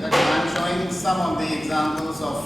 that I am showing some of the examples of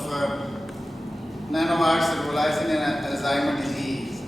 nanowired cerebrolysin in Alzheimer disease.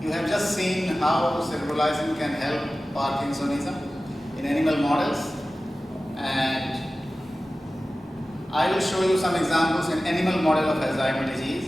You have just seen how cerebrolysin can help Parkinsonism in animal models, and I will show you some examples in animal model of Alzheimer disease.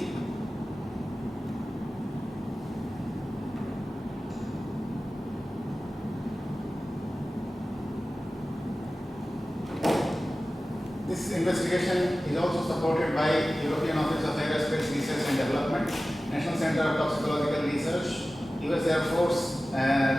This investigation is also supported by European Office of Aerospace Research and Development, National Center of Toxicological Research, US Air Force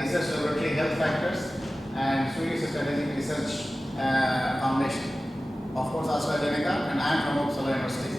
Research Laboratory Health Factors, and Swedish Strategic Research Foundation. Of course, AstraZeneca, and I am from Uppsala University.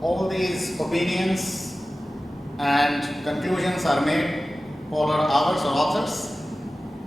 All these opinions and conclusions are made for ours or authors.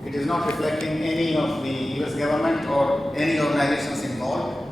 It is not reflecting any of the US government or any organizations involved.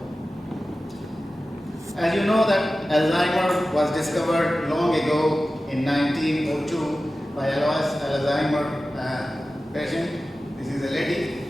As you know that Alzheimer was discovered long ago in 1902 by Alois Alzheimer patient. This is a lady.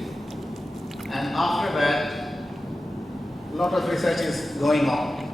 And after that, a lot of research is going on.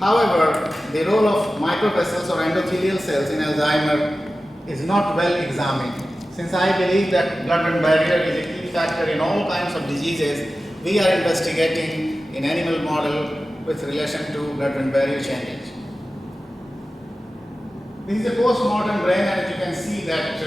However, the role of microvessels or endothelial cells in Alzheimer is not well examined. Since I believe that blood-brain barrier is a key factor in all kinds of diseases, we are investigating in animal model with relation to blood-brain barrier changes. This is a post-mortem brain, and as you can see that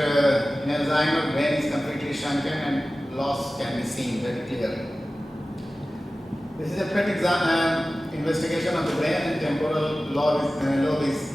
in Alzheimer, brain is completely shrunken and loss can be seen very clearly. This is a PET investigation of the brain, and temporal lobe is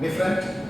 different.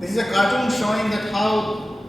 This is a cartoon showing that how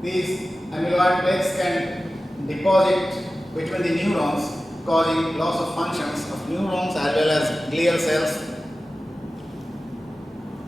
these amyloid plaques can deposit between the neurons, causing loss of functions of neurons as well as glial cells.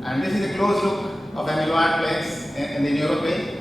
And this is a close look of amyloid plaques in the neuropathy.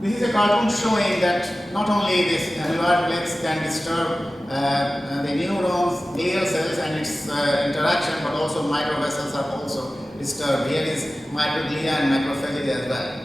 This is a cartoon showing that not only these amyloid plaques can disturb the neurons, glial cells and its interaction, but also microvessels are also disturbed. Here is microglia and macrophages as well.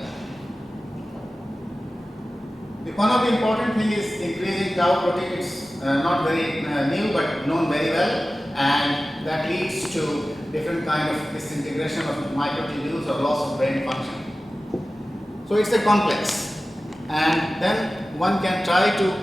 One of the important things is increasing tau protein. It's not very new but known very well, and that leads to different kind of disintegration of microtubules or loss of brain function. So it's a complex, and then one can try to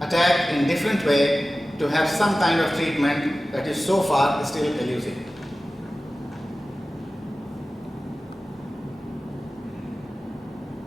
attack in different way to have some kind of treatment that is so far still elusive.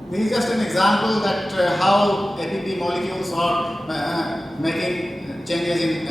This is just an example that how APP molecules are making changes in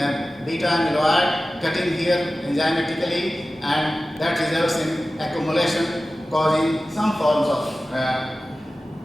beta amyloid, cutting here enzymatically, and that results in accumulation causing some forms of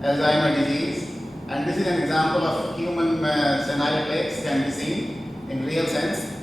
Alzheimer disease. And this is an example of human senile plaques can be seen in real sense.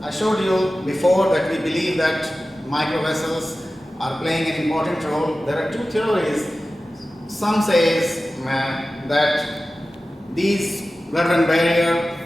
I showed you before that we believe that microvessels are playing an important role. There are two theories. Some says that these blood-brain barrier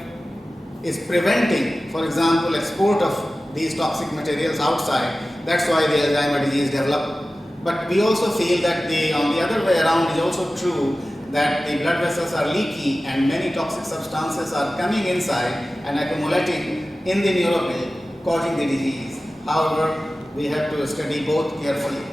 is preventing, for example, export of these toxic materials outside. That's why the Alzheimer disease developed. But we also feel that on the other way around is also true, that the blood vessels are leaky and many toxic substances are coming inside and accumulating in the neuropil, causing the disease. However, we have to study both carefully.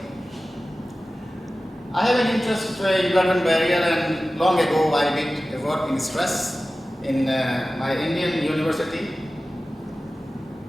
I have an interest in blood-brain barrier, and long ago I did a work in stress in my Indian university,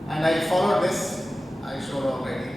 and I followed this, I showed already.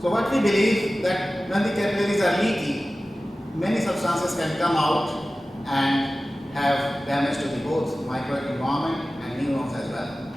So what we believe that when the capillaries are leaky, many substances can come out and have damage to both microenvironment and neurons as well.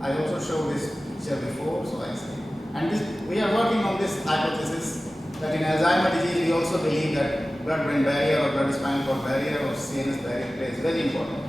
I also showed this picture before, so I say. And we are working on this hypothesis that in Alzheimer disease we also believe that blood-brain barrier or blood-spinal cord barrier or CNS barrier plays very important.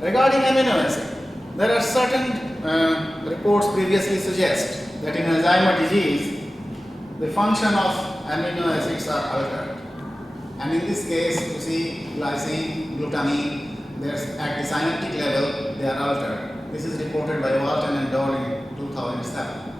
Regarding amino acid, there are certain reports previously suggest that in Alzheimer disease the function of amino acids are altered. And in this case, you see glycine, glutamine, at the synaptic level they are altered. This is reported by Walton and Dodd in 2007.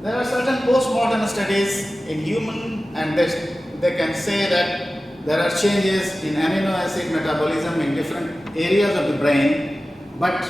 There are certain post-mortem studies in human, and they can say that there are changes in amino acid metabolism in different areas of the brain, but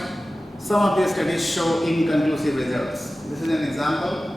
some of these studies show inconclusive results. This is an example.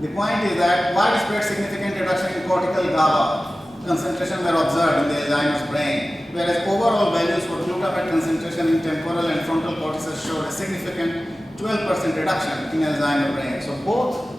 The point is that widespread significant reduction in cortical GABA concentration were observed in the Alzheimer's brain, whereas overall values for glutamate concentration in temporal and frontal cortices showed a significant 12% reduction in Alzheimer's brain. So both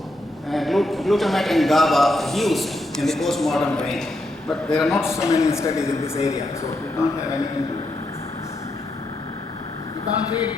glutamate and GABA are used in the post-mortem brain, but there are not so many studies in this area, so we don't have any conclusions. You can't read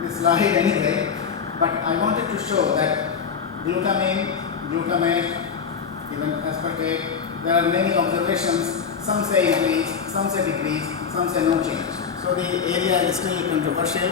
this slide anyway, but I wanted to show that glutamate, even aspartate, there are many observations. Some say increase, some say decrease, some say no change. So the area is still controversial.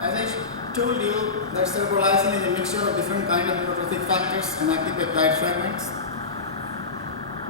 As I told you, that cerebrolysin is a mixture of different kinds of neurotrophic factors and active peptide fragments.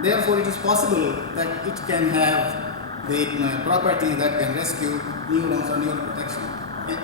Therefore, it is possible that it can have the property that can rescue neurons or neuroprotection.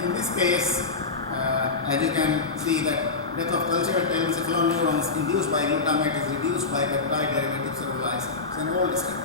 In this case, as you can see, that death of cultured encephaloneurons induced by glutamate is reduced by peptide derivative cerebrolysin. It's an old study.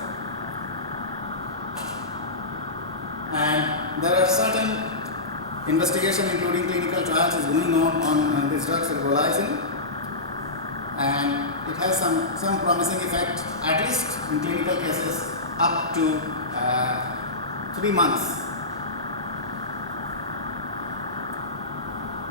And there are certain investigation, including clinical trials, is going on this drug cerebrolysin, and it has some promising effect, at least in clinical cases, up to 3 months.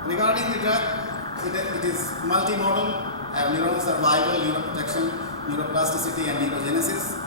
Regarding the drug, it is multimodal, have neuronal survival, neuroprotection, neuroplasticity, and neurogenesis.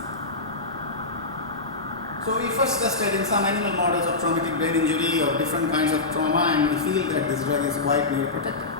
So we first tested in some animal models of traumatic brain injury or different kinds of trauma, and we feel that this drug is quite neuroprotective.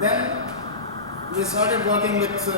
Then we started working with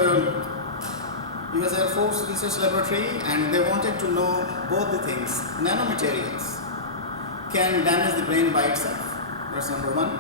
US Air Force Research Laboratory, and they wanted to know both the things. Nanomaterials can damage the brain by itself, that's number one.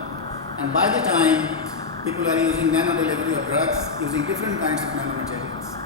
And by the time people are using nano delivery of drugs using different kinds of nanomaterials.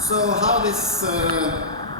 So how this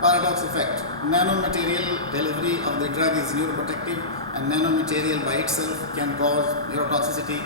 paradox effect, nanomaterial delivery of the drug is neuroprotective and nanomaterial by itself can cause neurotoxicity.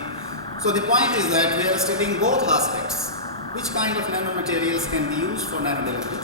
So the point is that we are studying both aspects. Which kind of nanomaterials can be used for nanodelivery,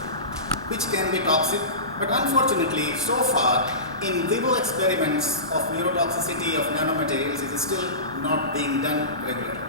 which can be toxic, but unfortunately so far in vivo experiments of neurotoxicity of nanomaterials is still not being done regularly.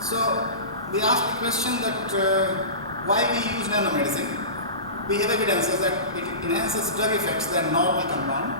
So we asked the question that why we use nanomedicine. We have evidences that it enhances drug effects than normal compound.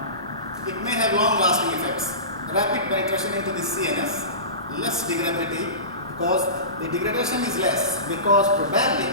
It may have long-lasting effects, rapid penetration into the CNS, less degradability, because the degradation is less, because probably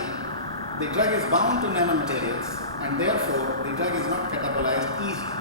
the drug is bound to nanomaterials and therefore the drug is not catabolized easily.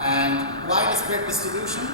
And widespread distribution,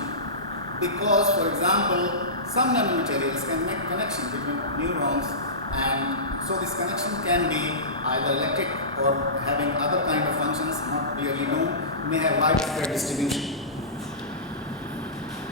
because for example some nanomaterials can make connection between neurons, and so this connection can be either electric or having other kind of functions not clearly known, may have widespread distribution.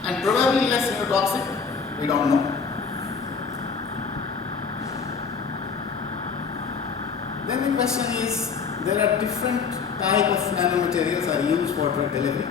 And probably less neurotoxic, we don't know. Then the question is, there are different type of nanomaterials are used for drug delivery.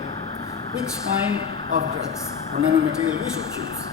Which kind of drugs or nanomaterial we should choose?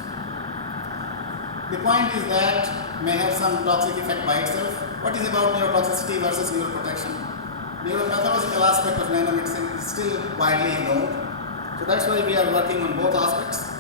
The point is that may have some toxic effect by itself. What is about neurotoxicity versus neuroprotection? Neuropathological aspect of nanomedicine is still widely ignored. So that's why we are working on both aspects.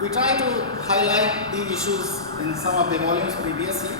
We try to highlight the issues in some of the volumes previously,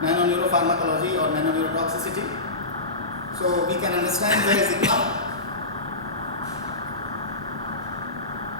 nanoneuropharmacology or nanoneurotoxicity, so we can understand where is it now.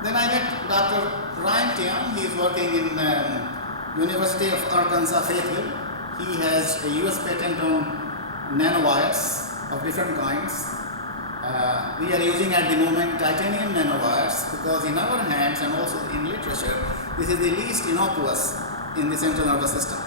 Then I met Dr. Ryan Tian. He is working in University of Arkansas Fayetteville. He has a US patent on nanowires of different kinds. We are using at the moment titanium nanowires because in our hands and also in literature, this is the least innocuous in the central nervous system.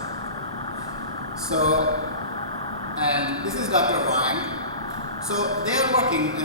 So, and this is Dr. Ryan. So they are working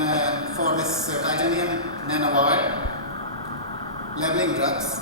for this titanium nanowire labeling drugs.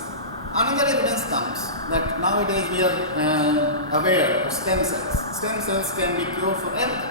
Another evidence comes that nowadays we are aware of stem cells. Stem cells can be cured for everything.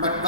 But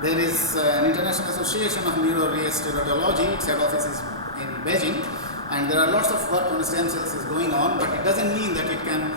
there is an International Association of Neurosteroidology, its head office is in Beijing, and there are lots of work on stem cells is going on, but it doesn't mean that it can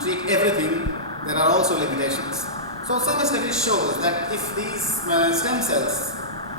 treat everything. There are also limitations. So some studies show that if these stem cells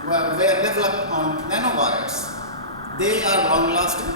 were developed on nanowires, they are long lasting,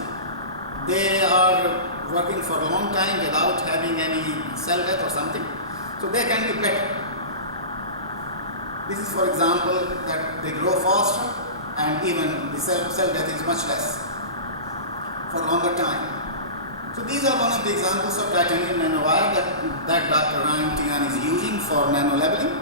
they are working for a long time without having any cell death or something, so they can be better. This is, for example, that they grow faster and even the cell death is much less for longer time. So these are one of the examples of titanium nanowire that Dr. Ryan Tian is using for nano labeling.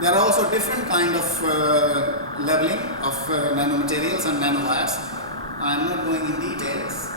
There are also different kind of labeling of nanomaterials and nanowires. I am not going in details.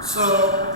So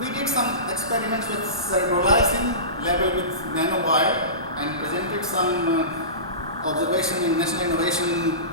we did some experiments with cerebrolysin labeled with nanowire and presented some observation in National Innovation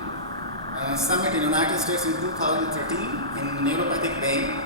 Summit in the United States in 2013 in neuropathic pain.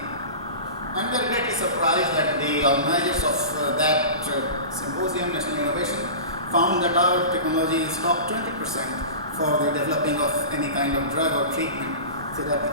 And we are greatly surprised that the organizers of that symposium, National Innovation, found that our technology is top 20% for the developing of any kind of drug or treatment therapy.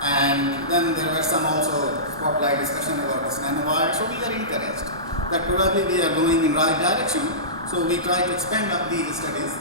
And then there were some also spotlight discussion about this nanowire. So we are encouraged that probably we are going in right direction. So we try to expand up these studies.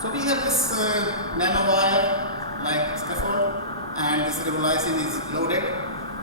So we have this nanowire like scaffold, and the cerebrolysin is loaded.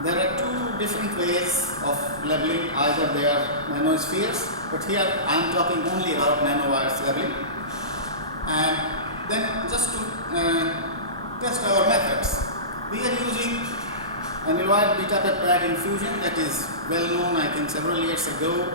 There are two different ways of labeling. Either they are nanospheres, but here I am talking only about nanowires labeling. And then just to test our methods, we are using amyloid beta peptide infusion that is well known. I think several years ago,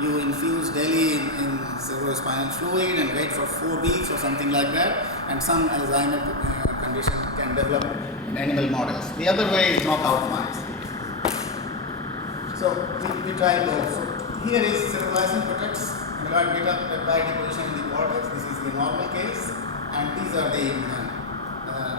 you infuse daily in cerebrospinal fluid and wait for 4 weeks or something like that, and some Alzheimer condition can develop in animal models. The other way is knockout mice. So we try those. So here is cerebrolysin protects amyloid beta peptide deposition in the cortex. This is the normal case, and these are the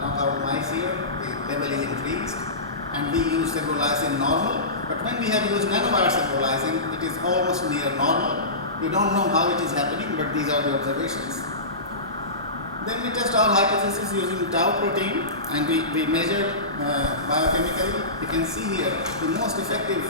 knockout mice here. The level is increased, and we use cerebrolysin normal. But when we have used nanowire cerebrolysin, it is almost near normal. We don't know how it is happening, but these are the observations. Then we test our hypothesis using tau protein, and we measure biochemically. You can see here the most effective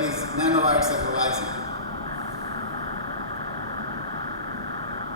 is nanowired cerebrolysin.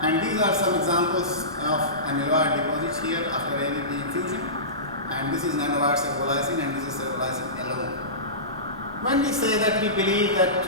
And these are some examples of amyloid deposits here after ABP infusion. And this is nanowired cerebrolysin, and this is cerebrolysin alone. When we say that we believe that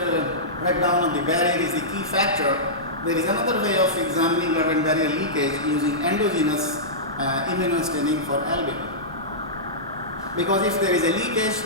breakdown of the barrier is the key factor, there is another way of examining blood-brain barrier leakage using endogenous immunostaining for albumin. Because if there is a leakage,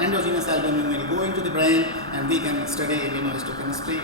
endogenous albumin will go into the brain, and we can study immunohistochemistry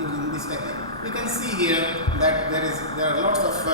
using this technique. You can see here that there are lots of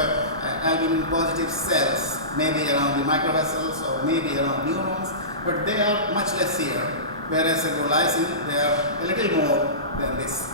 albumin positive cells, maybe around the microvessels or maybe around neurons, but they are much less here. Whereas cerebrolysin, they are a little more than this.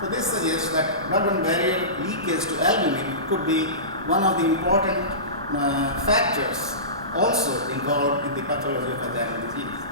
So this suggests that blood-brain barrier leakage to albumin could be one of the important factors also involved in the pathology of Alzheimer's disease.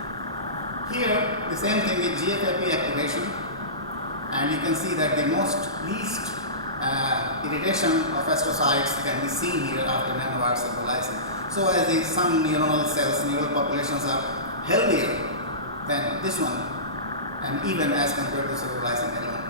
Here, the same thing with GFAP activation, and you can see that the least irritation of astrocytes can be seen here after nanowired cerebrolysin. So as some neuronal cells, neural populations are healthier than this one, and even as compared to cerebrolysin alone.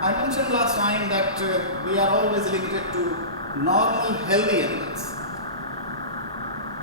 I mentioned last time that we are always limited to normal healthy animals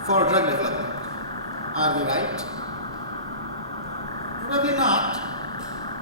for drug development. Are we right? Probably not.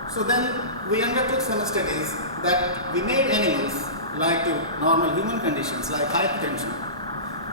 So then we undertook some studies that we made animals like to normal human conditions like hypertension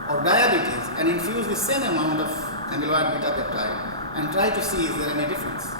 or diabetes and infuse the same amount of amyloid beta peptide and try to see is there any difference.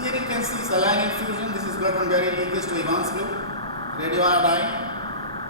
Here you can see saline infusion. This is blood-brain barrier leakage to Evans blue, radioiodine,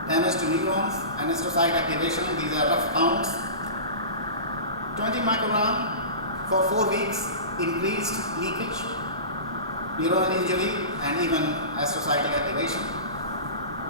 damage to neurons, and astrocyte activation. These are rough counts. 20 microgram for 4 weeks, increased leakage, neuronal injury, and even astrocytic activation.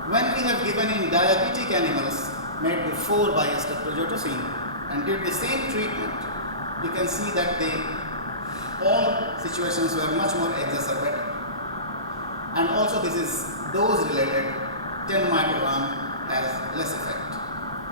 When we have given in diabetic animals made before by Cerebrolysin and did the same treatment, you can see that all situations were much more exacerbated. And also this is dose related, 10 microgram has less effect.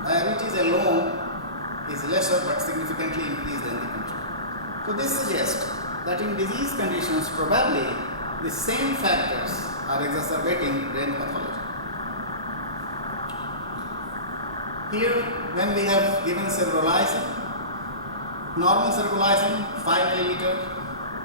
Diabetes alone is lesser but significantly increased than the control. So this suggests that in disease conditions probably the same factors are exacerbating brain pathology. Here when we have given cerebrolysin, normal cerebrolysin 5 milliliter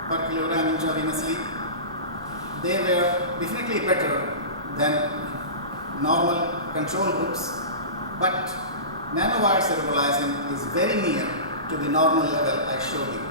per kilogram intravenously, they were definitely better than normal control groups, but nanowired cerebrolysin is very near to the normal level I showed you.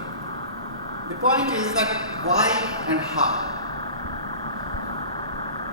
The point is that why and how?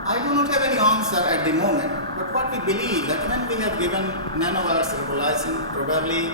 I do not have any answer at the moment, but what we believe that when we have given nanowired cerebrolysin, probably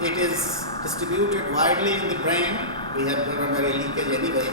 it is distributed widely in the brain. We have blood-brain leakage anyway,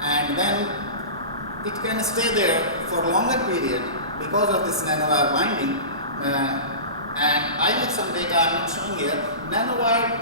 and then it can stay there for a longer period because of this nanowire binding. And I have some data I am not showing here. Nanowire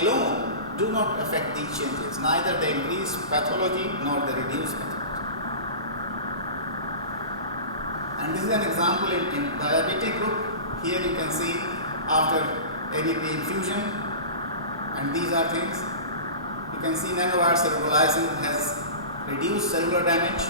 alone do not affect these changes. Neither they increase pathology nor they reduce pathology. And this is an example in diabetic group. Here you can see after ABP infusion, and these are things. You can see nanowired cerebrolysin has reduced cellular damage,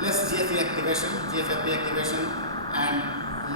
less GFP activation, and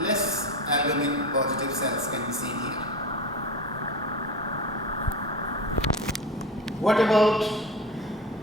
less albumin positive cells can be seen here. What about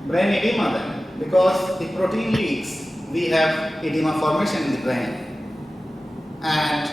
brain edema then? Because the protein leaks, we have edema formation in the brain. And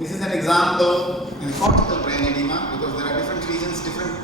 this is an example in cortical brain edema because there are different regions, different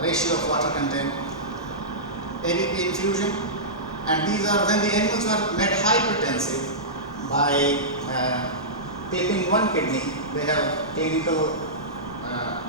ratio of water content. ABP infusion, and these are when the animals are made hypertensive by clipping one kidney. They have clinical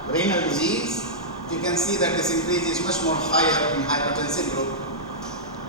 renal disease. You can see that this increase is much more higher in hypertensive group.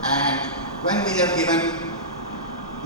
And when we have given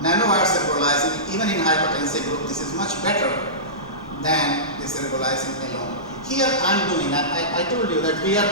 nanowired cerebrolysin, even in hypertensive group, this is much better than the cerebrolysin alone. Here I told you that we are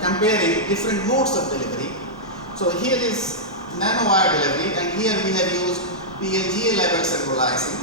comparing different modes of delivery. So here is nanowire delivery, and here we have used PLGA level cerebrolysin.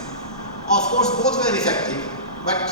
Of course, both were effective, but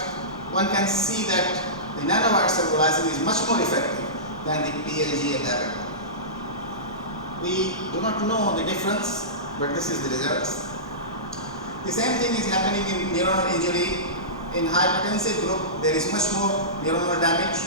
one can see that the nanowired cerebrolysin is much more effective than the PLGA level. We do not know the difference, but this is the results. The same thing is happening in neuronal injury. In hypertensive group, there is much more neuronal damage,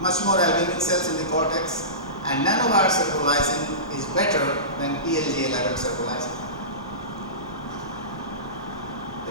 much more albumin cells in the cortex, and nanowired cerebrolysin is better than PLGA level cerebrolysin.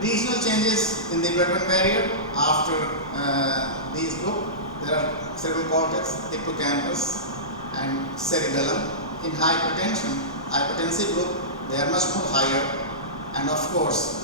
Regional changes in the blood-brain barrier after these groups. There are cerebral cortex, hippocampus, and cerebellum. In hypertensive group, they are much more higher, and of course,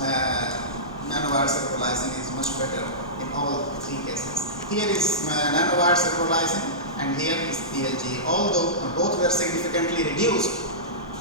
nanowired cerebrolysin is much better in all three cases. Here is nanowired cerebrolysin, and here is PLG. Although both were significantly reduced,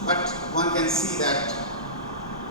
but one can see that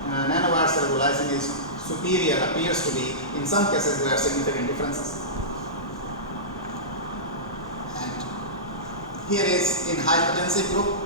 nanowired cerebrolysin is superior, appears to be. In some cases, there are significant differences. And here is in hypertensive group,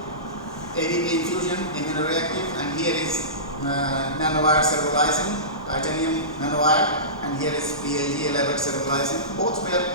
ADP infusion, immunoreactive, and here is nanowired cerebrolysin, titanium nanowire, and here is PLGA level cerebrolysin. Both were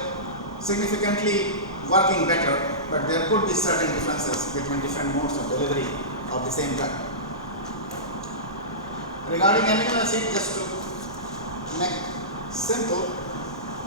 significantly working better, but there could be certain differences between different modes of delivery of the same drug. Regarding amino acid, just to make simple,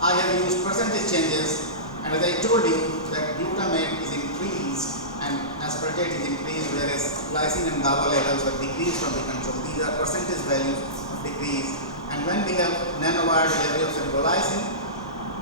I have used percentage changes, and as I told you that glutamate is increased and aspartate is increased, whereas glycine and GABA levels were decreased from the control. These are percentage values of decrease, and when we have nanowired delivery of cerebrolysin,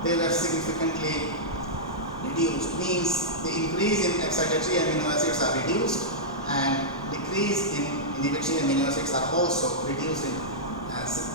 they were significantly reduced. Means the increase in excitatory amino acids are reduced, and decrease in inhibitory amino acids are also reduced in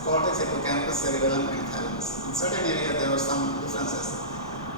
cortex, hippocampus, cerebellum, and thalamus. In certain areas there were some differences.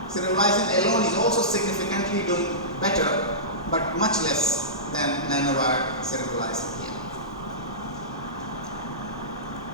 Cerebrolysin alone is also significantly doing better, but much less than nanowired cerebrolysin here.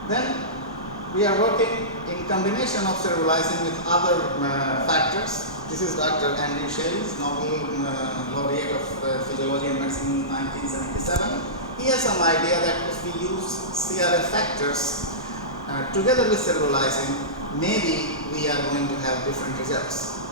Then we are working in combination of cerebrolysin with other factors. This is Dr. Andrew Shales, Nobel laureate of Physiology and Medicine in 1977. He has some idea that if we use CRF factors together with cerebrolysin, maybe we are going to have different results.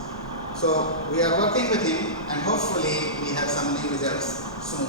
So we are working with him, and hopefully we have some new results soon.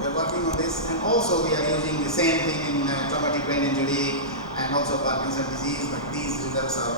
We are working on this, and also we are using the same thing in traumatic brain injury and also Parkinson's disease, but these results are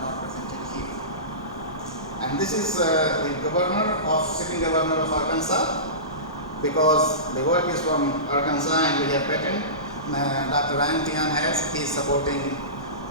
not presented here. And this is the sitting governor of Arkansas, because the work is from Arkansas and we have patent. Dr. Ryan Tian he is supporting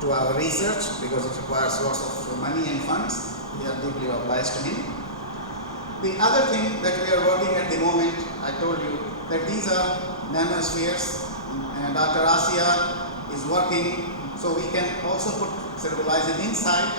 to our research because it requires lots of money and funds. We are deeply obliged to him. The other thing that we are working at the moment, I told you that these are nanospheres. Dr. Asia is working, so we can also put cerebrolysin inside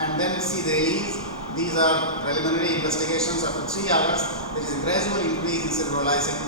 and then see the release. These are preliminary investigations after 3 hours. There is a gradual increase in cerebrolysin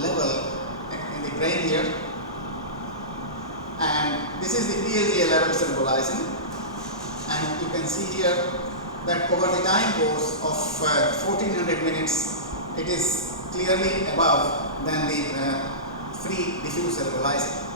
level in the brain here. And this is the PLGA level cerebrolysin. And you can see here that over the time course of 1400 minutes, it is clearly above than the free diffuse cerebrolysin.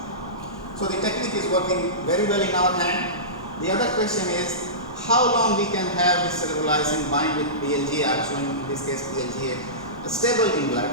So the technique is working very well in our hand. The other question is how long we can have this cerebrolysin bind with PLGA. I'm showing in this case PLGA stable in blood.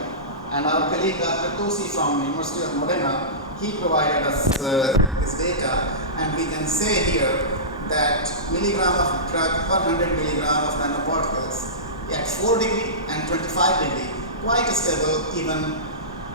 And our colleague Dr. Tosi from University of Modena, he provided us this data, and we can say here that milligram of drug per 100 milligram of nanoparticles at 4 degree and 25 degree, quite stable even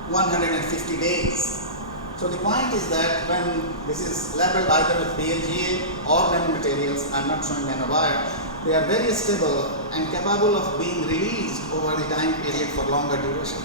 150 days. So the point is that when this is labeled either with PLGA or nanomaterials, I'm not showing Nanowired, they are very stable and capable of being released over the time period for longer duration.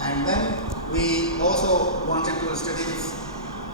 And then we also wanted to study this.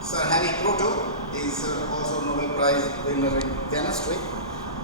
Sir Harry Proto is also Nobel Prize winner in chemistry,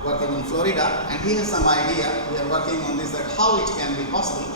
working in Florida, and he has some idea. We are working on this, that how it can be possible,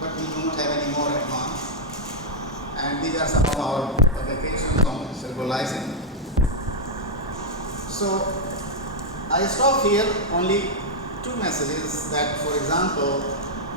but we do not have any more advanced. And these are some of our applications on cerebrolysin. So I stop here. Only 2 messages that, for example,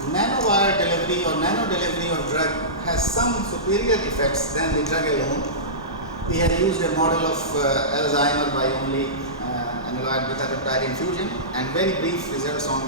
nanowire delivery or nano delivery of drug has some superior effects than the drug alone. We have used a model of Alzheimer by only amyloid beta peptide infusion and very brief results on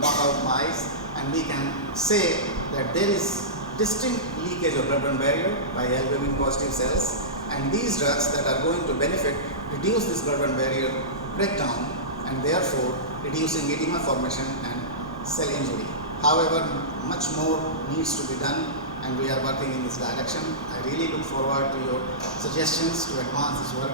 knockout mice, and we can say that there is distinct leakage of blood-brain barrier by albumin positive cells, and these drugs that are going to benefit reduce this blood-brain barrier breakdown and therefore reducing edema formation and cell injury. However, much more needs to be done, and we are working in this direction. I really look forward to your suggestions to advance this work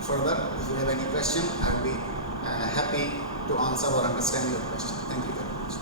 further. If you have any question, I will be happy to answer or understand your question. Thank you very much.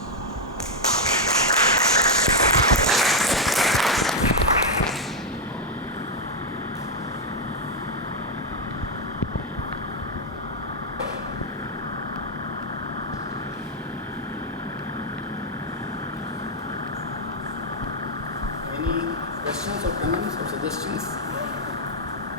Any questions or comments or suggestions?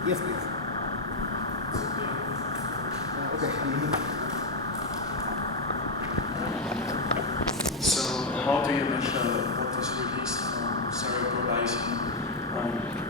Yes, please. Okay. So, how do you measure what is released from cerebrolysin?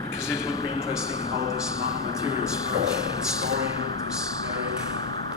Because it would be interesting how these nanomaterials work in storing this very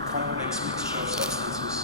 complex mixture of substances.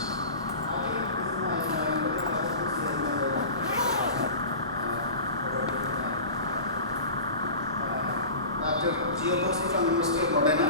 From University of Modena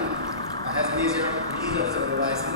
has measured release of cerebrolysin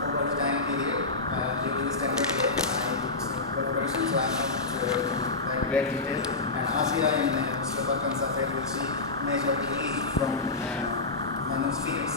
over the time period during the standard preparation, so I'm not in great detail. And Asia in Arkansas will see measured release from nanospheres.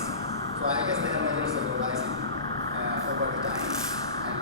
So I guess they have measured cerebrolysin over the time, and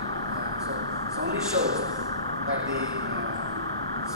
so it only shows that the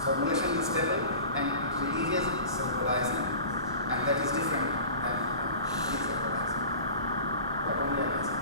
formulation is stable and releases cerebrolysin, and that is different than cerebrolysin. But only I can say.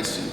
question?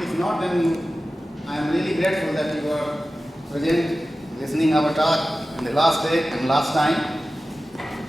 If not, then I am really grateful that you are present, listening our talk on the last day and last time.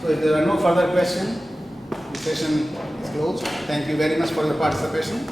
So if there are no further questions, the session is closed. Thank you very much for your participation.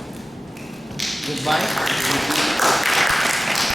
Goodbye.